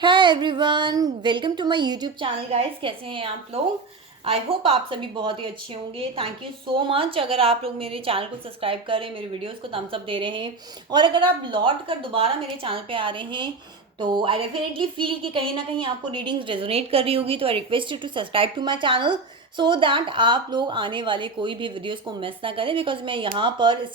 Hi everyone, welcome to my YouTube channel guys. कैसे हैं आप लोग? आई होप आप सभी बहुत ही अच्छे होंगे। थैंक यू सो मच अगर आप लोग मेरे चैनल को सब्सक्राइब कर रहे हैं, मेरे वीडियोस को थम्स अप दे रहे हैं और अगर आप लौट कर दोबारा मेरे चैनल पे आ रहे हैं तो आई डेफिनेटली फील कि कहीं ना कहीं आपको रीडिंग्स रेजोनेट कर रही होगी। तो I request you to subscribe to my channel so that आप लोग आने वाले कोई भी वीडियोस को मिस ना करें, बिकॉज मैं यहाँ पर इस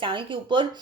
चैनल के ऊपर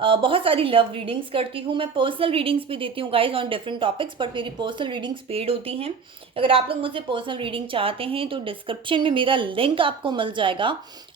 बहुत सारी लव रीडिंग्स करती हूँ। मैं पर्सनल रीडिंग्स भी देती हूँ guys on different topics, but मेरी पर्सनल रीडिंग्स पेड होती हैं। अगर आप लोग मुझसे पर्सनल रीडिंग चाहते हैं तो डिस्क्रिप्शन में मेरा लिंक आपको मिल जाएगा,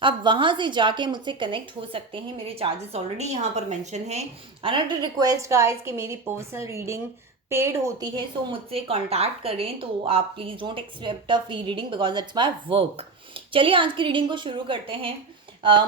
आप वहाँ से जाके मुझसे कनेक्ट हो सकते हैं। मेरे चार्जेस ऑलरेडी यहाँ पर मेंशन हैं। अनदर रिक्वेस्ट गाइज कि मेरी पर्सनल रीडिंग पेड होती है, सो मुझसे कॉन्टैक्ट करें तो आप please don't accept a free reading because that's my work. चलिए आज की रीडिंग को शुरू करते हैं।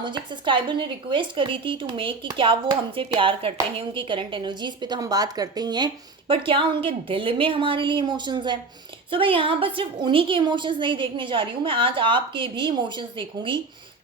मुझे एक सब्सक्राइबर ने रिक्वेस्ट करी थी टू मेक कि क्या वो हमसे प्यार करते हैं। उनकी करंट एनर्जीज पे तो हम बात करते ही हैं, बट क्या उनके दिल में हमारे लिए इमोशंस हैं? सो मैं यहाँ पर सिर्फ उन्हीं के इमोशंस नहीं देखने जा रही हूँ, मैं आज आपके भी इमोशंस देखूंगी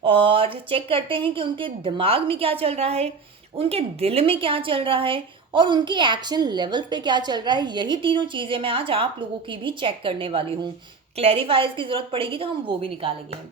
और चेक करते हैं कि उनके दिमाग में क्या चल रहा है, उनके दिल में क्या चल रहा है और उनकी एक्शन लेवल पे क्या चल रहा है। यही तीनों चीज़ें मैं आज आप लोगों की भी चेक करने वाली हूँ। क्लैरिफाइज की ज़रूरत पड़ेगी तो हम वो भी निकालेंगे।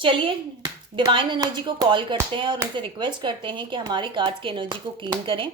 चलिए डिवाइन एनर्जी को कॉल करते हैं और उनसे रिक्वेस्ट करते हैं कि हमारे कार्ड्स की एनर्जी को क्लीन करें,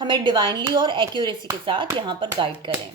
हमें डिवाइनली और एक्यूरेसी के साथ यहाँ पर गाइड करें।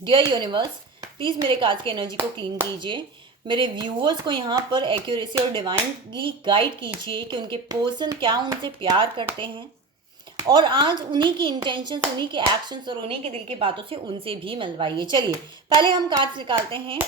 डियर यूनिवर्स, प्लीज़ मेरे कार्ड्स की एनर्जी को क्लीन कीजिए, मेरे व्यूअर्स को यहाँ पर एक्यूरेसी और डिवाइनली गाइड कीजिए कि उनके पर्सन क्या उनसे प्यार करते हैं और आज उन्हीं की इंटेंशंस, उन्हीं के एक्शंस और उन्हीं के दिल की बातों से उनसे भी मिलवाइए। चलिए पहले हम कार्ड्स निकालते हैं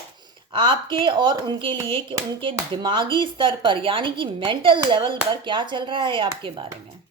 आपके और उनके लिए कि उनके दिमागी स्तर पर यानी कि मेंटल लेवल पर क्या चल रहा है आपके बारे में।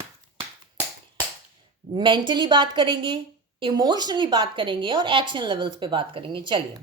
मेंटली बात करेंगे, इमोशनली बात करेंगे और एक्शन लेवल्स पे बात करेंगे। चलिए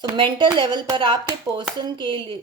सो मेंटल लेवल पर आपके पर्सन के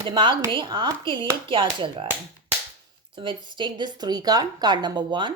दिमाग में आपके लिए क्या चल रहा है। So let's take this 3 card number 1,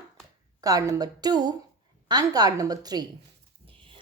card number 2 and card number 3।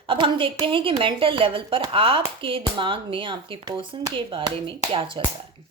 अब हम देखते हैं कि मेंटल लेवल पर आपके दिमाग में आपके पर्सन के बारे में क्या चल रहा है।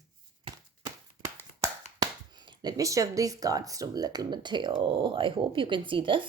Let me shift these cards to a little bit here. I hope you can see this.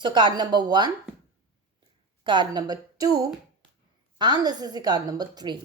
So card number 1, card number 2 and this is the card number 3.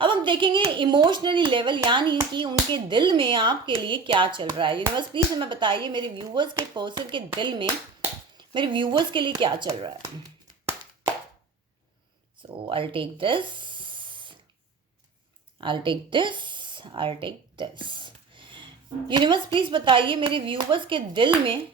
अब हम देखेंगे इमोशनली लेवल यानी कि उनके दिल में आपके लिए क्या चल रहा है। यूनिवर्स प्लीज हमें बताइए मेरे व्यूवर्स के पर्सन के दिल में मेरे व्यूवर्स के लिए क्या चल रहा है। So I'll take this, I'll take this, I'll take this. Universe please बताइए मेरे व्यूवर्स के दिल में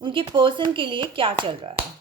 उनके पर्सन के लिए क्या चल रहा है।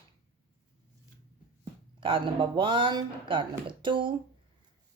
Card number 1, card number 2,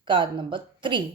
card number 3।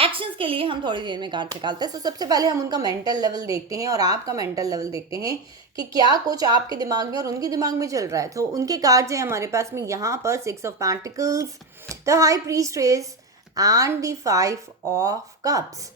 Actions के लिए हम थोड़ी देर में कार्ड निकालते हैं। तो सबसे पहले हम उनका मेंटल लेवल देखते हैं और आपका मेंटल लेवल देखते हैं कि क्या कुछ आपके दिमाग में और उनके दिमाग में चल रहा है। तो उनके कार्ड जो है हमारे पास में यहाँ पर 6 of pentacles, the high prestress and the 5 of cups.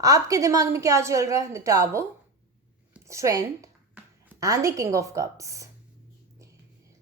आपके दिमाग में क्या चल रहा है? The tower, strength and the king of cups.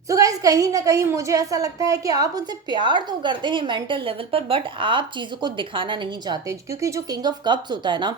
So guys कहीं ना कहीं मुझे ऐसा लगता है कि आप उनसे प्यार तो करते हैं मेंटल लेवल पर, बट आप चीज़ों को दिखाना नहीं चाहते, क्योंकि जो किंग ऑफ कप्स होता है ना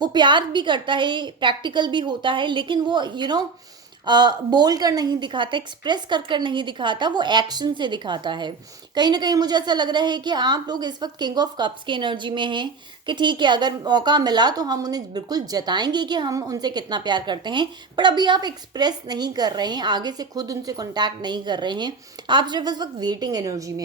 वो प्यार भी करता है, प्रैक्टिकल भी होता है, लेकिन वो बोल कर नहीं दिखाता, एक्सप्रेस कर नहीं दिखाता, वो एक्शन से दिखाता है। कहीं ना कहीं मुझे ऐसा लग रहा है कि आप लोग इस वक्त किंग ऑफ कप्स की एनर्जी में हैं कि ठीक है अगर मौका मिला तो हम उन्हें बिल्कुल जताएंगे कि हम उनसे कितना प्यार करते हैं, पर अभी आप एक्सप्रेस नहीं कर रहे हैं, आगे से खुद उनसे कॉन्टैक्ट नहीं कर रहे हैं, आप सिर्फ इस वक्त वेटिंग एनर्जी में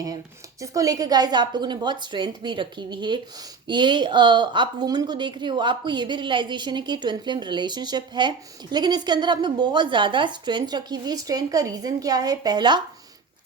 हैं, जिसको लेकर गाइज आप लोगों ने बहुत स्ट्रेंथ भी रखी हुई है। ये आप वुमन को देख रही हो, आपको ये भी रियलाइजेशन है कि ट्विन फ्लेम रिलेशनशिप है, लेकिन इसके अंदर आपने बहुत ज़्यादा स्ट्रेंथ रखी हुई है। स्ट्रेंथ का रीज़न क्या है? पहला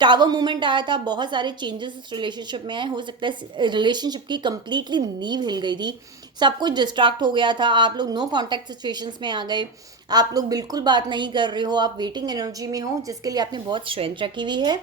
टावर मूवमेंट आया था, बहुत सारे चेंजेस इस रिलेशनशिप में आए, हो सकता है रिलेशनशिप की कंप्लीटली नींव हिल गई थी, सब कुछ डिस्ट्रैक्ट हो गया था, आप लोग नो कांटेक्ट सिचुएशंस में आ गए, आप लोग बिल्कुल बात नहीं कर रहे हो, आप वेटिंग एनर्जी में हो, जिसके लिए आपने बहुत स्ट्रेंथ रखी हुई है।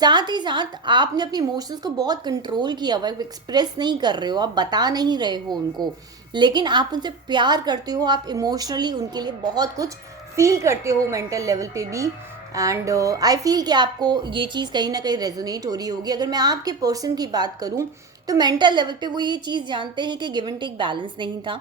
साथ ही साथ आपने अपने इमोशंस को बहुत कंट्रोल किया हुआ है, एक्सप्रेस नहीं कर रहे हो, आप बता नहीं रहे हो उनको, लेकिन आप उनसे प्यार करते हो, आप इमोशनली उनके लिए बहुत कुछ फील करते हो मेंटल लेवल पे भी। एंड आई फील कि आपको ये चीज़ कहीं ना कहीं रेजोनेट हो रही होगी। अगर मैं आपके पर्सन की बात करूं तो मेंटल लेवल पे वो ये चीज़ जानते हैं कि गिव एंड टेक बैलेंस नहीं था,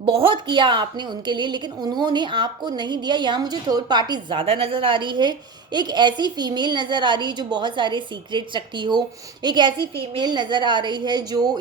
बहुत किया आपने उनके लिए, लेकिन उन्होंने आपको नहीं दिया। यहाँ मुझे थर्ड पार्टी ज़्यादा नज़र आ रही है। एक ऐसी फीमेल नज़र आ रही है जो बहुत सारे सीक्रेट्स रखती हो, एक ऐसी फीमेल नज़र आ रही है जो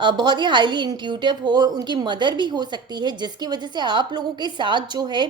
बहुत ही हाईली इंट्यूटिव हो, उनकी मदर भी हो सकती है, जिसकी वजह से आप लोगों के साथ जो है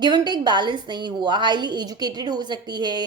गिव एंड टेक बैलेंस नहीं हुआ। हाईली एजुकेटेड हो सकती है,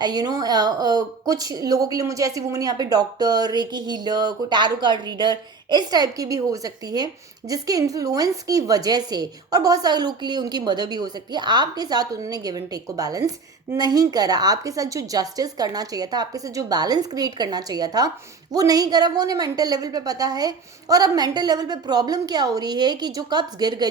कुछ लोगों के लिए मुझे ऐसी वुमन यहाँ पे डॉक्टर, रेकी हीलर, कोई टैरो कार्ड रीडर, इस टाइप की भी हो सकती है, जिसके इन्फ्लुएंस की वजह से, और बहुत सारे लोग के लिए उनकी मदर भी हो सकती है। आपके साथ उन्होंने गिव एंड टेक को बैलेंस नहीं करा। आपके साथ जो जस्टिस करना चाहिए था, आपके साथ जो बैलेंस क्रिएट करना चाहिए था, वो नहीं करा। वो उन्हें मेंटल लेवल पे पता है। और अब मेंटल लेवल पे प्रॉब्लम क्या हो रही है कि जो कप्स गिर गए,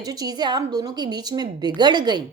जो चीज़ें आप दोनों के बीच में बिगड़ गई,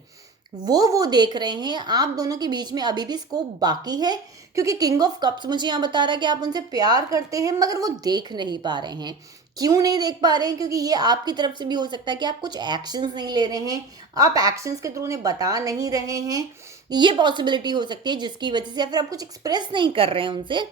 वो देख रहे हैं। आप दोनों के बीच में अभी भी स्कोप बाकी है, क्योंकि किंग ऑफ कप्स मुझे यहाँ बता रहा है कि आप उनसे प्यार करते हैं, मगर वो देख नहीं पा रहे हैं। क्यों नहीं देख पा रहे हैं? क्योंकि ये आपकी तरफ से भी हो सकता है कि आप कुछ एक्शंस नहीं ले रहे हैं, आप एक्शंस के थ्रू उन्हें बता नहीं रहे हैं। ये पॉसिबिलिटी हो सकती है जिसकी वजह से, या फिर आप कुछ एक्सप्रेस नहीं कर रहे हैं उनसे।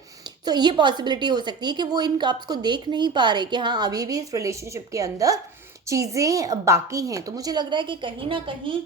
तो ये पॉसिबिलिटी हो सकती है कि वो इन कप्स को देख नहीं पा रहे कि हाँ, अभी भी इस रिलेशनशिप के अंदर चीज़ें बाकी हैं। तो मुझे लग रहा है कि कहीं ना कहीं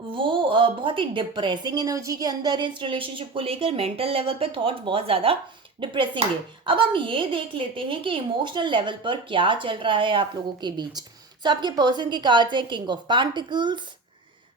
वो बहुत ही डिप्रेसिंग एनर्जी के अंदर है इस रिलेशनशिप को लेकर। मेंटल लेवल पे थॉट्स बहुत ज़्यादा डिप्रेसिंग है। अब हम ये देख लेते हैं कि इमोशनल लेवल पर क्या चल रहा है आप लोगों के बीच। सो आपके पर्सन के कार्ड्स है king of pentacles,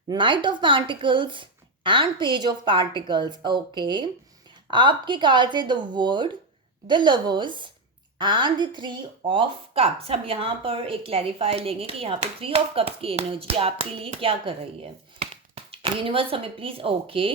night of pentacles and page of pentacles. Okay, आपके कार्ड्स है the word, the lovers and the three of cups. हम यहाँ पर एक क्लैरिफाई लेंगे कि यहाँ पर थ्री ऑफ कप्स की एनर्जी आपके लिए क्या कर रही है। यूनिवर्स हमें प्लीज। ओके,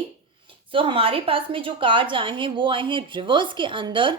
सो हमारे पास में जो कार्ड्स आए हैं वो आए हैं रिवर्स के अंदर,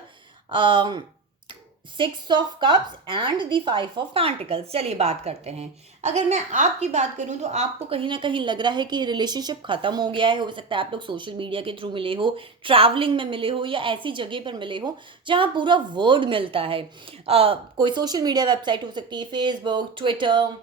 6 of cups and the 5 of pentacles. चलिए बात करते हैं। अगर मैं आपकी बात करूं तो आपको कहीं ना कहीं लग रहा है कि रिलेशनशिप खत्म हो गया है। हो सकता है आप लोग सोशल मीडिया के थ्रू मिले हो, ट्रैवलिंग में मिले हो, या ऐसी जगह पर मिले हो जहां पूरा वर्ड मिलता है। कोई सोशल मीडिया वेबसाइट हो सकती है, फेसबुक, ट्विटर,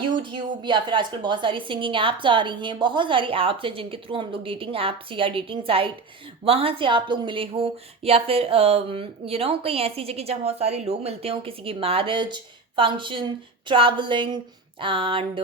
यूट्यूब, या फिर आजकल बहुत सारी सिंगिंग ऐप्स आ रही हैं। बहुत सारी ऐप्स हैं जिनके थ्रू हम लोग डेटिंग ऐप्स या डेटिंग साइट, वहाँ से आप लोग मिले हो, या फिर कहीं ऐसी जगह जहाँ बहुत सारे लोग मिलते हो, किसी की मैरिज फंक्शन, ट्रैवलिंग एंड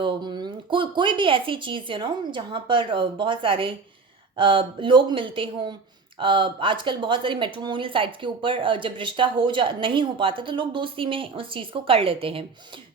कोई भी ऐसी चीज़ जहाँ पर बहुत सारे लोग मिलते हों। आजकल बहुत सारी मैट्रिमोनियल साइट्स के ऊपर जब रिश्ता नहीं हो पाता तो लोग दोस्ती में उस चीज़ को कर लेते हैं।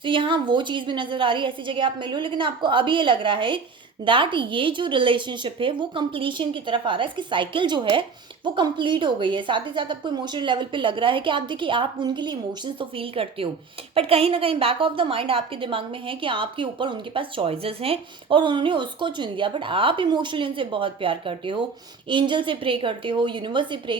तो यहाँ वो चीज़ भी नज़र आ रही है, ऐसी जगह आप मिलो, लेकिन आपको अभी ये लग रहा है दैट ये जो रिलेशनशिप है वो कंप्लीशन की तरफ आ रहा है। इसकी साइकिल जो है वो कंप्लीट हो गई है। साथ ही साथ आपको इमोशनल लेवल पे लग रहा है कि आप देखिए, आप उनके लिए इमोशंस तो फील करते हो, बट कहीं ना कहीं बैक ऑफ द माइंड आपके दिमाग में है कि आपके ऊपर उनके पास चॉइसेस हैं और उन्होंने उसको चुन लिया। बट आप इमोशनली उनसे बहुत प्यार करते हो, एंजल से प्रे करते हो, यूनिवर्स से प्रे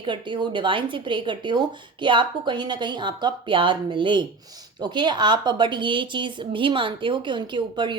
करते हो, डिवाइन से प्रे करते हो कि आपको कहीं ना कहीं आपका प्यार मिले। ओके, आप बट ये चीज़ भी मानते हो कि उनके ऊपर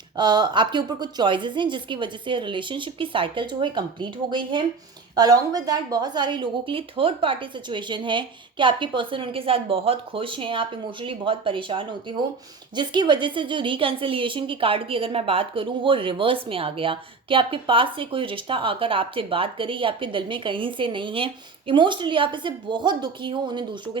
आपके ऊपर कुछ चॉइसेस हैं जिसकी वजह से रिलेशनशिप की साइकिल जो है कंप्लीट हो गई है। अलॉन्ग विद दैट बहुत सारे लोगों के लिए थर्ड पार्टी सिचुएशन है कि आपके पर्सन उनके साथ बहुत खुश हैं, आप इमोशनली बहुत परेशान होते हो, जिसकी वजह से जो रिकन्सिलिएशन की कार्ड की अगर मैं बात करूं वो रिवर्स में आ गया कि आपके पास से कोई रिश्ता आकर आपसे बात करे, या आपके दिल में कहीं से नहीं है। इमोशनली आप इससे बहुत दुखी हो, उन्हें दूसरों के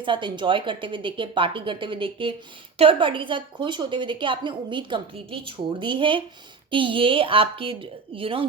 साथ एंजॉय करते हुए देख के, पार्टी करते हुए देख के, थर्ड पार्टी के साथ खुश होते हुए देख के आपने उम्मीद कंप्लीटली छोड़ दी है कि ये आपके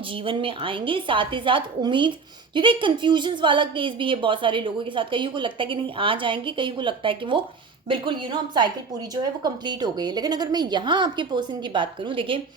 जीवन में आएंगे। साथ ही साथ उम्मीद, क्योंकि एक कन्फ्यूजन्स वाला केस भी है बहुत सारे लोगों के साथ। कईयों को लगता है कि नहीं आ जाएंगे, कईयों को लगता है कि वो बिल्कुल अब साइकिल पूरी जो है वो कंप्लीट हो गई है। लेकिन अगर मैं यहाँ आपके पर्सन की बात करूँ, देखिए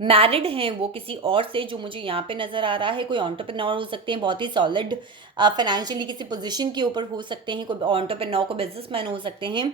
मैरिड हैं वो किसी और से, जो मुझे यहाँ पे नज़र आ रहा है। कोई एंटरप्रेन्योर हो सकते हैं, बहुत ही सॉलिड फाइनेंशियली किसी पोजीशन के ऊपर हो सकते हैं। कोई एंटरप्रेन्योर, को बिजनेसमैन हो सकते हैं,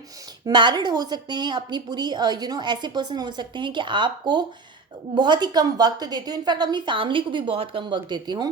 मैरिड हो सकते हैं, अपनी पूरी ऐसे पर्सन हो सकते हैं कि आपको बहुत ही कम वक्त देते हो, इनफैक्ट अपनी फैमिली को भी बहुत कम वक्त देते हो।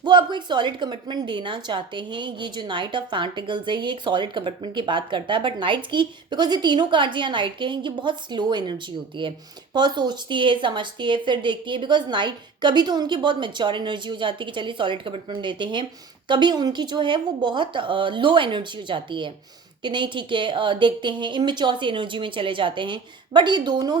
वो आपको एक सॉलिड कमिटमेंट देना चाहते हैं। ये जो नाइट ऑफ पेंटिकल्स है ये एक सॉलिड कमिटमेंट की बात करता है। बट नाइट्स की, बिकॉज ये तीनों कार्ड्स यहाँ नाइट के हैं, ये बहुत स्लो एनर्जी होती है, बहुत सोचती है, समझती है, फिर देखती है। बिकॉज नाइट कभी तो उनकी बहुत मेच्योर एनर्जी हो जाती है कि चलिए सॉलिड कमिटमेंट देते हैं, कभी उनकी जो है वो बहुत लो एनर्जी हो जाती है कि नहीं ठीक है देखते हैं, इमेच्योर सी एनर्जी में चले जाते हैं। बट ये दोनों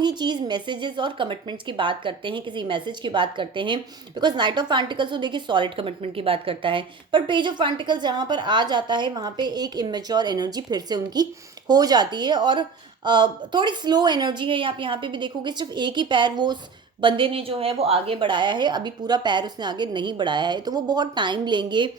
ही चीज़ मैसेजेस और कमिटमेंट्स की बात करते हैं, किसी मैसेज की बात करते हैं। बिकॉज नाइट ऑफ पेंटिकल्स तो देखिए सॉलिड कमिटमेंट की बात करता है, बट पेज ऑफ पेंटिकल्स जहाँ पर आ जाता है वहाँ पे एक इमेच्योर एनर्जी फिर से उनकी हो जाती है। और थोड़ी स्लो एनर्जी है। आप यहाँ पे भी देखोगे सिर्फ एक ही पैर वो उस बंदे ने जो है वो आगे बढ़ाया है, अभी पूरा पैर उसने आगे नहीं बढ़ाया है, तो वो बहुत टाइम लेंगे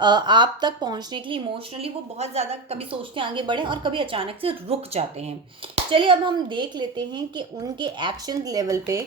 आप तक पहुंचने के लिए। इमोशनली वो बहुत ज़्यादा कभी सोचते हैं आगे बढ़े और कभी अचानक से रुक जाते हैं। चलिए अब हम देख लेते हैं कि उनके एक्शन लेवल पे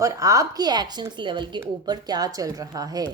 और आपके एक्शंस लेवल के ऊपर क्या चल रहा है।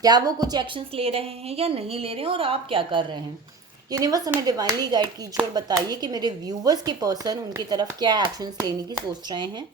क्या वो कुछ एक्शंस ले रहे हैं या नहीं ले रहे हैं, और आप क्या कर रहे हैं। यूनिवर्स हमें डिवाइनली गाइड कीजिए और बताइए कि मेरे व्यूवर्स के पर्सन उनकी तरफ क्या एक्शंस लेने की सोच रहे हैं।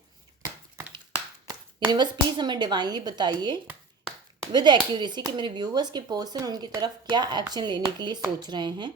यूनिवर्स प्लीज़ हमें डिवाइनली बताइए विद एक्यूरेसी कि मेरे व्यूवर्स के पर्सन उनकी तरफ क्या एक्शन लेने के लिए सोच रहे हैं।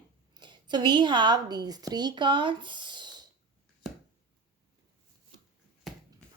So we have these 3 cards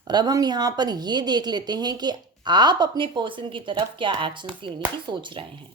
और अब हम यहाँ पर ये देख लेते हैं कि आप अपने पर्सन की तरफ क्या एक्शंस लेने की सोच रहे हैं।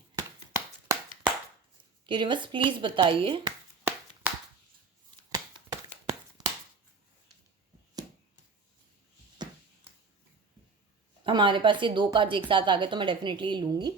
यूनिवर्स प्लीज बताइए। हमारे पास ये 2 कार्ड्स एक साथ आ गए तो मैं डेफिनेटली लूंगी।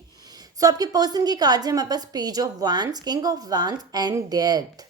सो आपके पर्सन की कार्ड्स है हमारे पास page of wands, king of wands and death.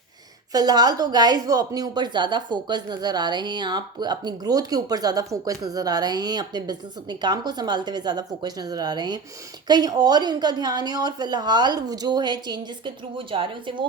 फिलहाल तो गाइज वो अपने ऊपर ज़्यादा फोकस नज़र आ रहे हैं, आप अपनी ग्रोथ के ऊपर ज़्यादा फोकस नज़र आ रहे हैं, अपने बिजनेस अपने काम को संभालते हुए ज़्यादा फोकस नज़र आ रहे हैं, कहीं और ही उनका ध्यान है। और फिलहाल वो जो है चेंजेस के थ्रू वो जा रहे हैं उसे वो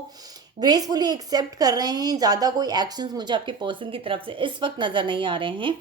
ग्रेसफुली एक्सेप्ट कर रहे हैं। ज़्यादा कोई एक्शंस मुझे आपके पर्सन की तरफ से इस वक्त नज़र नहीं आ रहे हैं।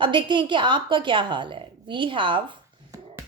अब देखते हैं कि आपका क्या हाल है। We have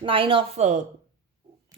9 of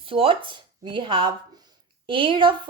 swords, we have 8 of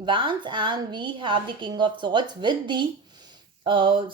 wands, and we have the king of swords with the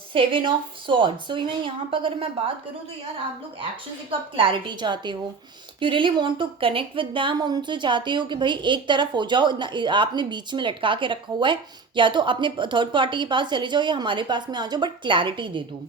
7 of swords. So मैं यहाँ पर अगर मैं बात करूँ तो यार आप लोग एक्शन एक तो आप क्लैरिटी चाहते हो, you really want to connect with them, और उनसे चाहते हो कि भाई एक तरफ हो जाओ, आपने बीच में लटका के रखा हुआ है, या तो अपने थर्ड पार्टी के पास चले जाओ या हमारे पास में आ जाओ, बट क्लैरिटी दे दूँ।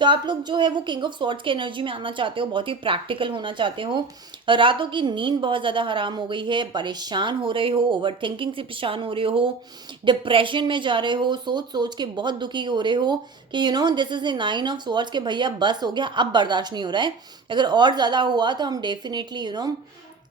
तो आप लोग जो है वो किंग ऑफ सॉर्ड्स की एनर्जी में आना चाहते हो, बहुत ही प्रैक्टिकल होना चाहते हो। रातों की नींद बहुत ज़्यादा हराम हो गई है, परेशान हो रहे हो, ओवर थिंकिंग से परेशान हो रहे हो, डिप्रेशन में जा रहे हो, सोच सोच के बहुत दुखी हो रहे हो कि this is the 9 of swords के भैया बस हो गया, अब बर्दाश्त नहीं हो रहा है। अगर और ज़्यादा हुआ तो हम डेफिनेटली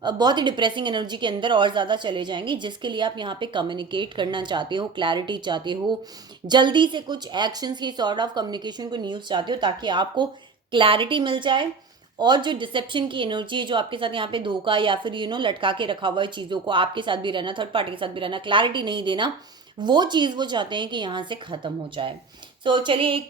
बहुत ही डिप्रेसिंग एनर्जी के अंदर और ज़्यादा चले जाएंगे, जिसके लिए आप यहाँ पे कम्युनिकेट करना चाहते हो, क्लैरिटी चाहते हो, जल्दी से कुछ एक्शंस की सॉर्ट ऑफ कम्युनिकेशन को न्यूज़ चाहते हो ताकि आपको क्लैरिटी मिल जाए। और जो डिसेप्शन की एनर्जी है, जो आपके साथ यहाँ पे धोखा या फिर लटका के रखा हुआ है चीज़ों को, आपके साथ भी रहना, थर्ड पार्टी के साथ भी रहना, क्लैरिटी नहीं देना, वो चीज़ वो चाहते हैं कि यहाँ से ख़त्म हो जाए। सो चलिए एक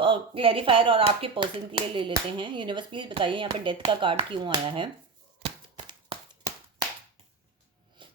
क्लैरिफायर और आपके पर्सन के लिए ले लेते हैं। यूनिवर्स प्लीज़ बताइए यहाँ पर डेथ का कार्ड क्यों आया है।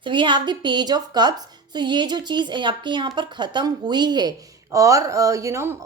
So we have the page of cups. सो ये जो चीज़ आपके यहाँ पर ख़त्म हुई है और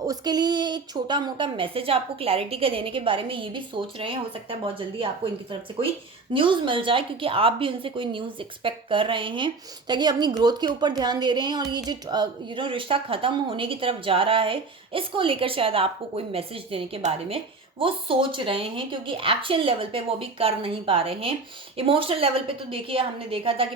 उसके लिए एक छोटा मोटा मैसेज आपको क्लैरिटी का देने के बारे में ये भी सोच रहे हैं। हो सकता है बहुत जल्दी आपको इनकी तरफ से कोई न्यूज़ मिल जाए, क्योंकि आप भी उनसे कोई न्यूज़ एक्सपेक्ट कर रहे हैं, ताकि अपनी ग्रोथ के ऊपर ध्यान दे रहे हैं। और ये जो रिश्ता ख़त्म होने की तरफ जा रहा है, इसको लेकर शायद आपको कोई मैसेज देने के बारे में वो सोच रहे हैं, क्योंकि एक्शन लेवल पे वो भी कर नहीं पा रहे हैं। इमोशनल लेवल पे तो देखिए हमने देखा था कि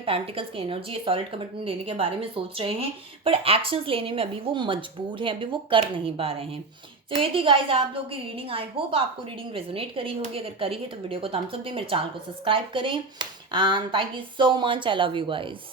पेंटिकल्स की एनर्जी है, सॉलिड कमिटमेंट लेने के बारे में सोच रहे हैं, पर एक्शंस लेने में अभी वो मजबूर हैं, अभी वो कर नहीं पा रहे हैं। तो ये थी गाइज आप लोग की रीडिंग। आई होप आपको रीडिंग रेजोनेट करी होगी। अगर करी है तो वीडियो को थम्स अप दें, मेरे चैनल को सब्सक्राइब करें, and thank you so much. I love you guys.